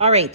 All right,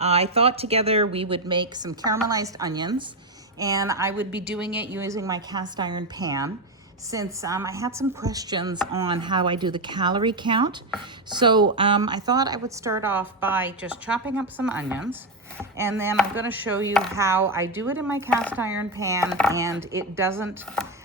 I thought together we would make some caramelized onions, and I would be doing it using my cast iron pan since I had some questions on how I do the calorie count. So I thought I would start off by just chopping up some onions, and then I'm going to show you how I do it in my cast iron pan, and it doesn't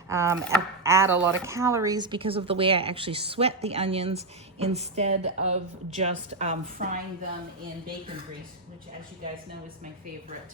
add a lot of calories because of the way I actually sweat the onions instead of just frying them in bacon grease, which, as you guys know, is my favorite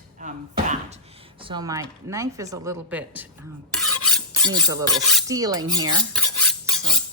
fat. So my knife is a little bit, needs a little steeling here. So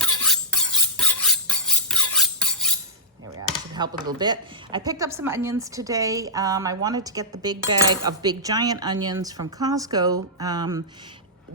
there we are, should help a little bit. I picked up some onions today. I wanted to get the big bag of big giant onions from Costco.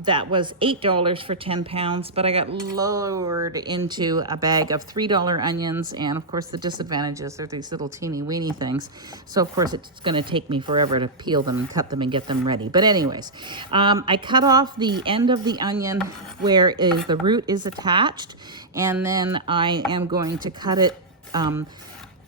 That was $8 for 10 pounds, but I got lowered into a bag of $3 onions, and of course the disadvantages are these little teeny weeny things. So of course it's going to take me forever to peel them and cut them and get them ready. But anyways, I cut off the end of the onion where the root is attached, and then I am going to cut it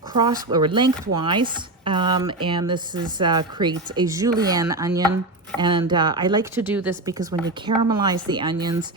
cross or lengthwise, and this is creates a julienne onion. And I like to do this because when you caramelize the onions,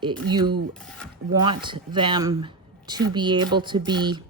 you want them to be able to be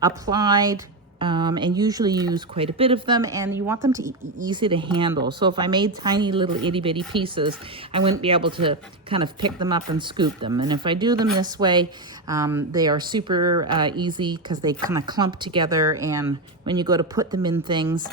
applied, and usually use quite a bit of them, and you want them to be easy to handle. So if I made tiny little itty bitty pieces, I wouldn't be able to kind of pick them up and scoop them. And if I do them this way, they are super easy because they kind of clump together, and when you go to put them in things,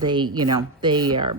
they are,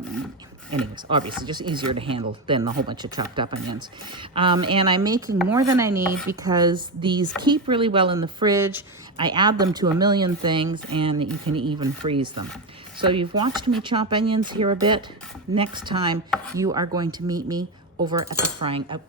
anyways, obviously just easier to handle than a whole bunch of chopped up onions. And I'm making more than I need because these keep really well in the fridge. I add them to a million things, and you can even freeze them. So you've watched me chop onions here a bit. Next time you are going to meet me over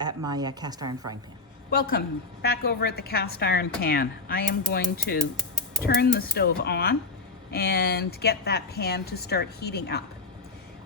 at my cast iron frying pan. Welcome back over at the cast iron pan. I am going to turn the stove on and get that pan to start heating up.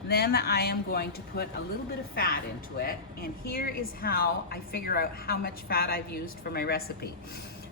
Then I am going to put a little bit of fat into it, and here is how I figure out how much fat I've used for my recipe.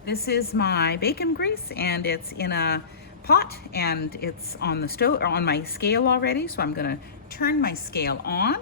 This is my bacon grease, and it's in a pot, and it's on the stove or on my scale already. So I'm going to turn my scale on,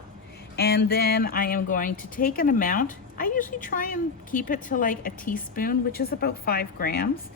and then I am going to take an amount. I usually try and keep it to like a teaspoon, which is about 5 grams.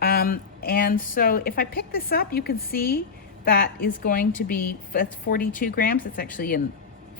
And so if I pick this up, you can see that is going to be, that's 42 grams. It's actually in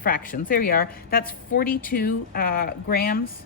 fractions. There we are. That's 42 grams.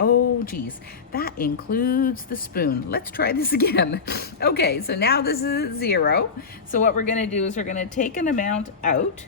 Oh geez, that includes the spoon. Let's try this again. Okay, so now this is 0. So what we're gonna do is we're gonna take an amount out.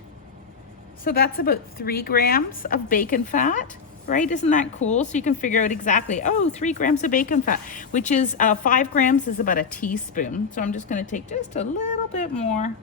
So that's about 3 grams of bacon fat, right? Isn't that cool? So you can figure out exactly, 3 grams of bacon fat, which is 5 grams is about a teaspoon. So I'm just gonna take just a little bit more.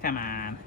Come on.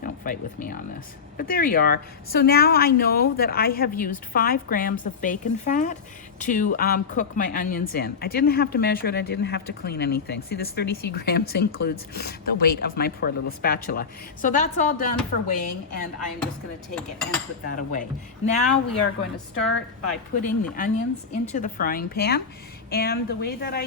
Don't fight with me on this. But there you are. So now I know that I have used 5 grams of bacon fat to cook my onions in. I didn't have to measure it. I didn't have to clean anything. See, this 33 grams includes the weight of my poor little spatula. So that's all done for weighing, and I'm just going to take it and put that away. Now we are going to start by putting the onions into the frying pan. And the way that I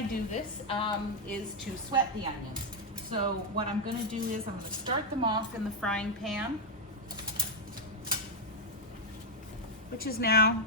do this is to sweat the onions. So what I'm going to do is I'm going to start them off in the frying pan, which is now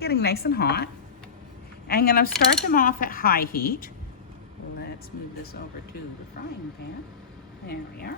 getting nice and hot. I'm going to start them off at high heat. Let's move this over to the frying pan. There we are.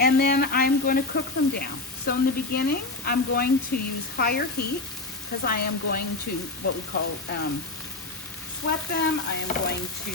And then I'm going to cook them down. So in the beginning, I'm going to use higher heat because I am going to what we call sweat them. I am going to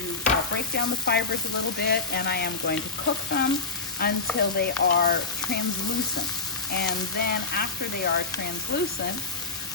break down the fibers a little bit, and I am going to cook them until they are translucent. And then after they are translucent,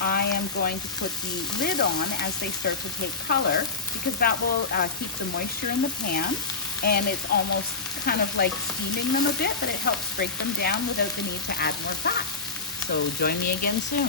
I am going to put the lid on as they start to take color, because that will keep the moisture in the pan, and it's almost kind of like steaming them a bit, but it helps break them down without the need to add more fat. So join me again soon.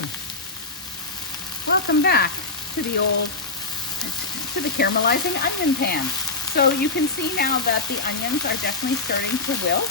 Welcome back to the caramelizing onion pan. So you can see now that the onions are definitely starting to wilt,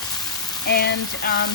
and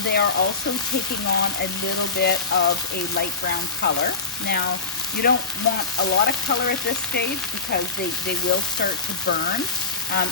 they are also taking on a little bit of a light brown color. Now, You don't want a lot of color at this stage because they will start to burn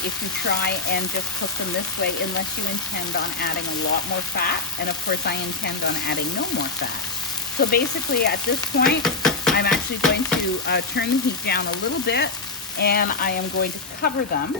if you try and just cook them this way, unless you intend on adding a lot more fat. And of course I intend on adding no more fat. So basically at this point, I'm actually going to turn the heat down a little bit, and I am going to cover them.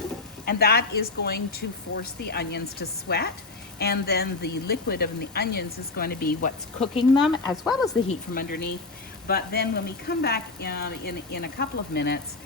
And that is going to force the onions to sweat. And then the liquid of the onions is going to be what's cooking them, as well as the heat from underneath. But then when we come back in a couple of minutes,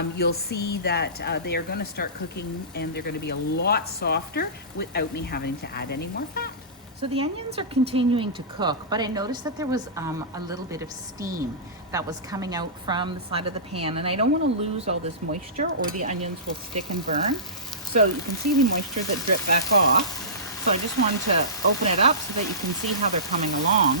you'll see that they are going to start cooking, and they're going to be a lot softer without me having to add any more fat. So the onions are continuing to cook, but I noticed that there was a little bit of steam that was coming out from the side of the pan, and I don't want to lose all this moisture or the onions will stick and burn. So you can see the moisture that dripped back off. So I just wanted to open it up so that you can see how they're coming along.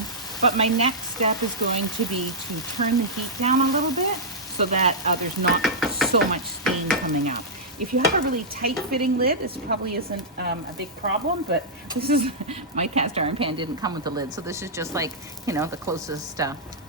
But my next step is going to be to turn the heat down a little bit so that there's not so much steam coming out. If you have a really tight fitting lid, this probably isn't a big problem, but this is, my cast iron pan didn't come with a lid, so this is just like, you know, the closest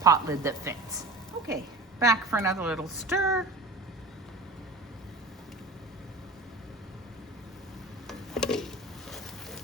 pot lid that fits. Okay, back for another little stir.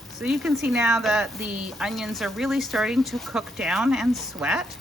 So you can see now that the onions are really starting to cook down and sweat.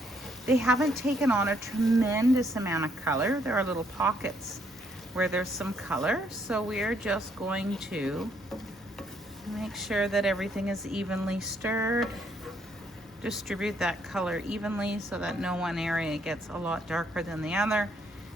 They haven't taken on a tremendous amount of color. There are little pockets where there's some color. So we're just going to make sure that everything is evenly stirred. Distribute that color evenly so that no one area gets a lot darker than the other,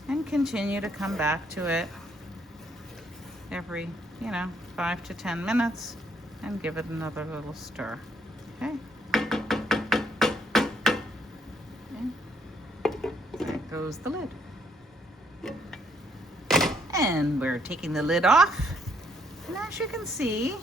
and continue to come back to it every, 5 to 10 minutes. And give it another little stir. Okay. There goes the lid. And we're taking the lid off. And as you can see,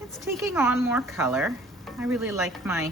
it's taking on more color. I really like my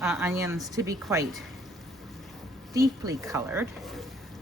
onions to be quite deeply colored.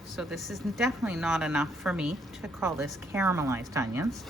So this is definitely not enough for me to call this caramelized onions.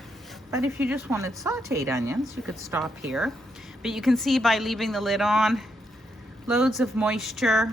But if you just wanted sauteed onions, you could stop here. But you can see by leaving the lid on, loads of moisture,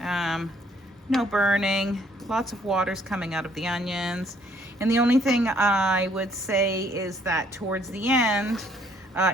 no burning, lots of water's coming out of the onions. And the only thing I would say is that towards the end,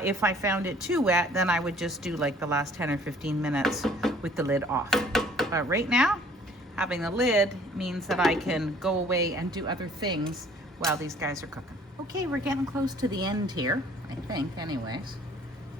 if I found it too wet, then I would just do like the last 10 or 15 minutes with the lid off. But right now, having the lid means that I can go away and do other things while these guys are cooking. Okay, we're getting close to the end here, I think, anyways.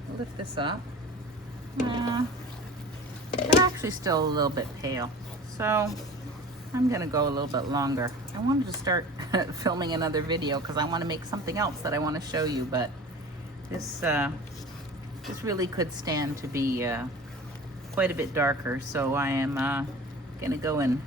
We'll lift this up. They're actually still a little bit pale, so I'm gonna go a little bit longer. I wanted to start filming another video because I want to make something else that I want to show you, but this really could stand to be quite a bit darker, so I am gonna go and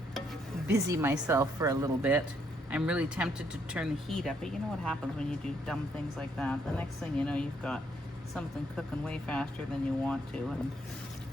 busy myself for a little bit. I'm really tempted to turn the heat up, but you know what happens when you do dumb things like that. The next thing you know, you've got something cooking way faster than you want to.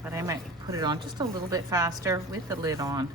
But I might put it on just a little bit faster with the lid on.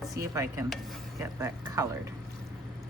See if I can get that colored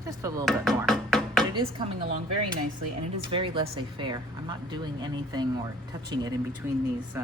just a little bit more. But it is coming along very nicely, and it is very laissez-faire. I'm not doing anything or touching it in between these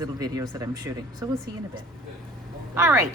little videos that I'm shooting. So we'll see you in a bit. All right,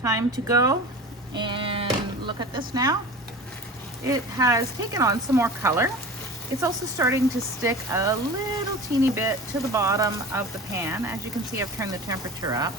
time to go. And look at this now. It has taken on some more color. It's also starting to stick a little teeny bit to the bottom of the pan. As you can see, I've turned the temperature up.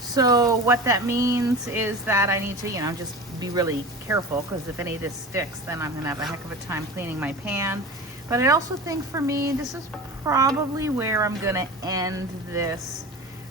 So what that means is that I need to, just be really careful, because if any of this sticks, then I'm gonna have a heck of a time cleaning my pan. But I also think for me, this is probably where I'm gonna end this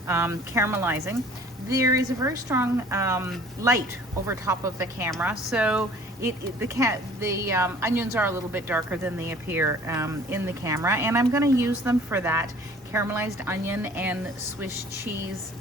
caramelizing. There is a very strong light over top of the camera, so the onions are a little bit darker than they appear in the camera, and I'm going to use them for that caramelized onion and Swiss cheese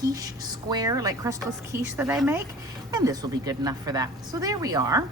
quiche square, like crustless quiche that I make, and this will be good enough for that. So there we are.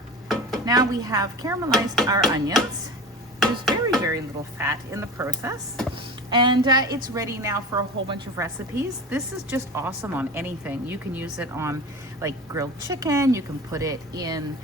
Now we have caramelized our onions. There's very, very little fat in the process. And it's ready now for a whole bunch of recipes. This is just awesome on anything. You can use it on like grilled chicken. You can put it in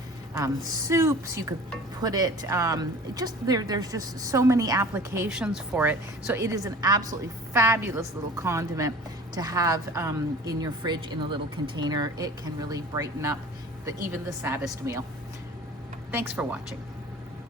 soups. You could put it, there's just so many applications for it. So it is an absolutely fabulous little condiment. to have in your fridge in a little container. It can really brighten up even the saddest meal. Thanks for watching.